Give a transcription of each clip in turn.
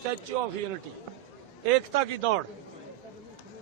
Statue of unity, एकता की दौड़,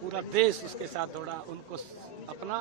पूरा देश उसके साथ दौड़ा, उनको अपना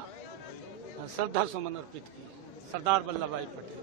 श्रद्धा सुमन अर्पित किए। सरदार वल्लभ भाई पटेल।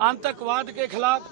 आतंकवाद के खिलाफ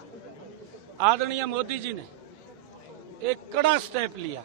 आदरणीय मोदी जी ने एक कड़ा स्टेप लिया।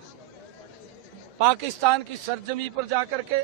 पाकिस्तान की सरजमी पर जाकर के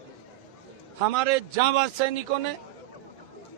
हमारे जांबाज सैनिकों ने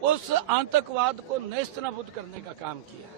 उस आतंकवाद को नेस्त नाबूद करने का काम किया।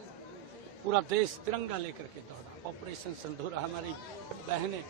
पूरा देश तिरंगा लेकर के दौड़ा। ऑपरेशन सिंदूर, हमारी बहनें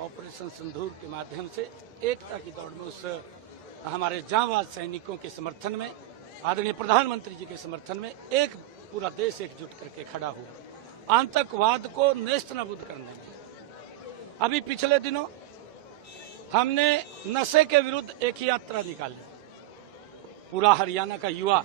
ऑपरेशन सिंदूर के माध्यम से एकता की दौड़ में उस हमारे जांबाज सैनिकों के समर्थन में, आदरणीय प्रधानमंत्री जी के समर्थन में एक पूरा देश एकजुट करके खड़ा हुआ आतंकवाद को नेस्त नाबूद करने में। अभी पिछले दिनों हमने नशे के विरुद्ध एक यात्रा निकाली। पूरा हरियाणा का युवा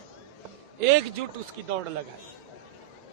एकजुट उसकी दौड़ लगाई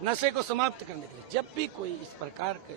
नशे को समाप्त करने के लिए। जब भी कोई इस प्रकार की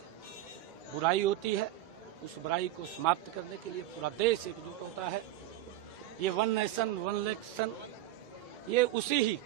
बुराई होती है, उस बुराई को समाप्त करने के लिए पूरा देश एकजुट होता है। ये वन नेशन वन इलेक्शन, ये उसी ही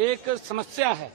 एक समस्या है।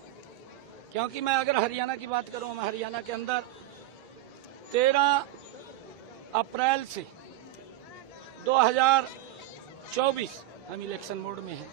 क्योंकि मैं अगर हरियाणा की बात करूं, हम हरियाणा के अंदर 13 अप्रैल से 2024 हम इलेक्शन मोड में हैं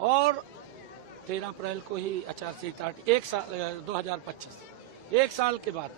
और 13 अप्रैल को ही आचार संहिता 2025 एक साल के बाद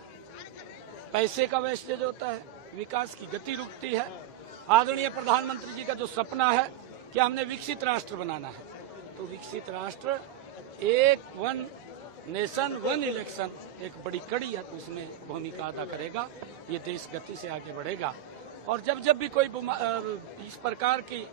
पैसे का वेस्टेज होता है, विकास की गति रुकती है। आदरणीय प्रधानमंत्री जी का जो सपना है कि हमने विकसित राष्ट्र बनाना है, तो विकसित राष्ट्र एक वन नेशन वन इलेक्शन एक बड़ी कड़ी है, तो उसमें भूमिका अदा करेगा। ये देश गति से आगे बढ़ेगा। और जब जब भी कोई इस प्रकार की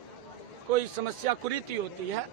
कोई समस्या कुरीति होती है,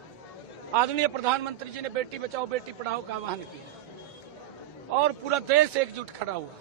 आदरणीय प्रधानमंत्री जी ने बेटी बचाओ बेटी पढ़ाओ का आह्वान किया और पूरा देश एकजुट खड़ा हुआ।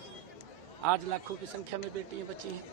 आज लाखों की संख्या में बेटियां बची हैं।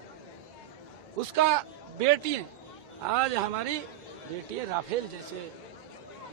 उसका बेटियां, आज हमारी बेटियां राफेल जैसे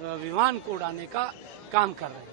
विमान को उड़ाने का काम कर रही हैं।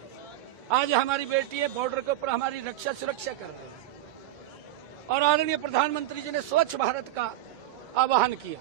आज हमारी बेटियां बॉर्डर के ऊपर हमारी रक्षा सुरक्षा कर रही हैं। और आदरणीय प्रधानमंत्री जी ने स्वच्छ भारत का आह्वान किया।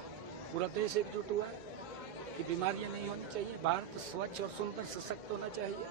पूरा देश एकजुट हुआ है कि बीमारियां नहीं होनी चाहिए, भारत स्वच्छ और सुंदर सशक्त होना चाहिए।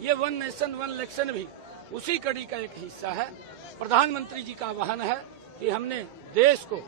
ये वन नेशन वन इलेक्शन भी उसी कड़ी का एक हिस्सा है। प्रधानमंत्री जी का आह्वान है कि हमने देश को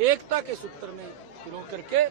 एकता के सूत्र में पिरो करके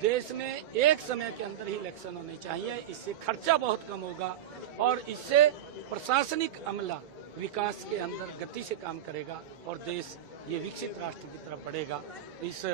देश में एक समय के अंदर ही इलेक्शन होने चाहिए। इससे खर्चा बहुत कम होगा और इससे प्रशासनिक अमला विकास के अंदर गति से काम करेगा और देश ये विकसित राष्ट्र की तरफ बढ़ेगा। इस